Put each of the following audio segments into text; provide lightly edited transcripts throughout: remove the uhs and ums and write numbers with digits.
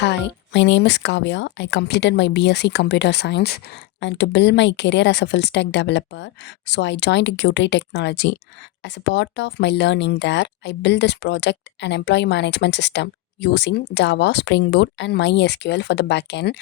Hi, my name is Kaviya. I completed my BSc Computer Science and to build my career as a full stack developer, so I joined Qtree Technology. As a part of my learning there, I built this project and employee management system using Java, Spring Boot, and MySQL for the backend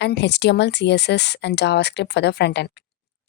and HTML, CSS, and JavaScript for the front end.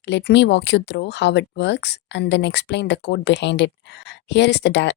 Let me walk you through how it works and then explain the code behind it. Here is the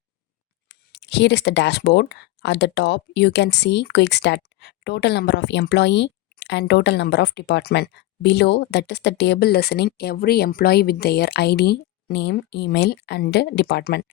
here is the dashboard. At the top, you can see quick stat, total number of employee and total number of department. Below, that is the table listening every employee with their ID, name, email, and department.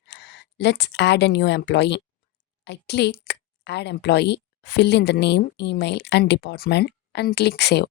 Let's add a new employee. I click add employee, fill in the name, email, and department, and click save.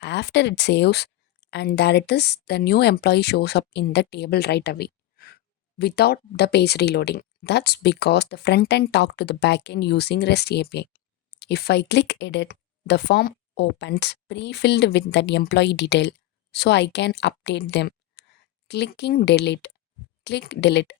After it saves, and there it is, the new employee shows up in the table right away without the page reloading. That's because the front end talked to the back end using REST API. If I click edit, the form opens pre-filled with that employee detail so I can update them. Clicking delete, click delete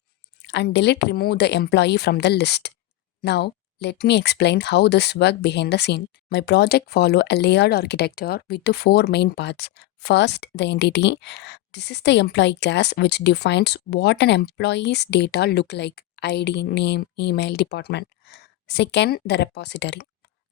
and delete remove the employee from the list. Now let me explain how this works behind the scene. My project follow a layered architecture with the four main parts. First, the entity. This is the employee class which defines what an employee's data look like: ID, name, email, department. Second, the repository.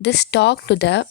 This talk to the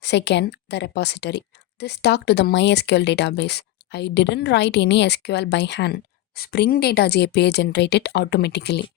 second, the repository. This talk to the MySQL database. I didn't write any SQL by hand. Spring Data JPA generated automatically.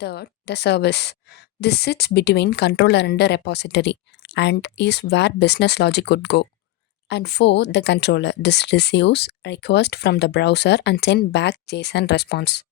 Third, the service. This sits between controller and the repository and is where business logic would go. And fourth, the controller. This receives request from the browser and send back JSON response.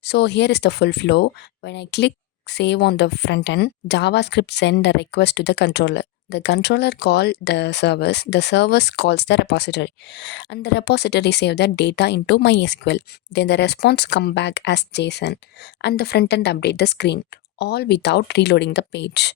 So here is the full flow. When I click save on the front end, JavaScript send the request to the controller. The controller call the service. The service calls the repository, and the repository save the data into MySQL. Then the response come back as JSON, and the front end update the screen, all without reloading the page.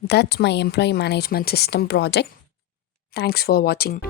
That's my employee management system project. Thanks for watching.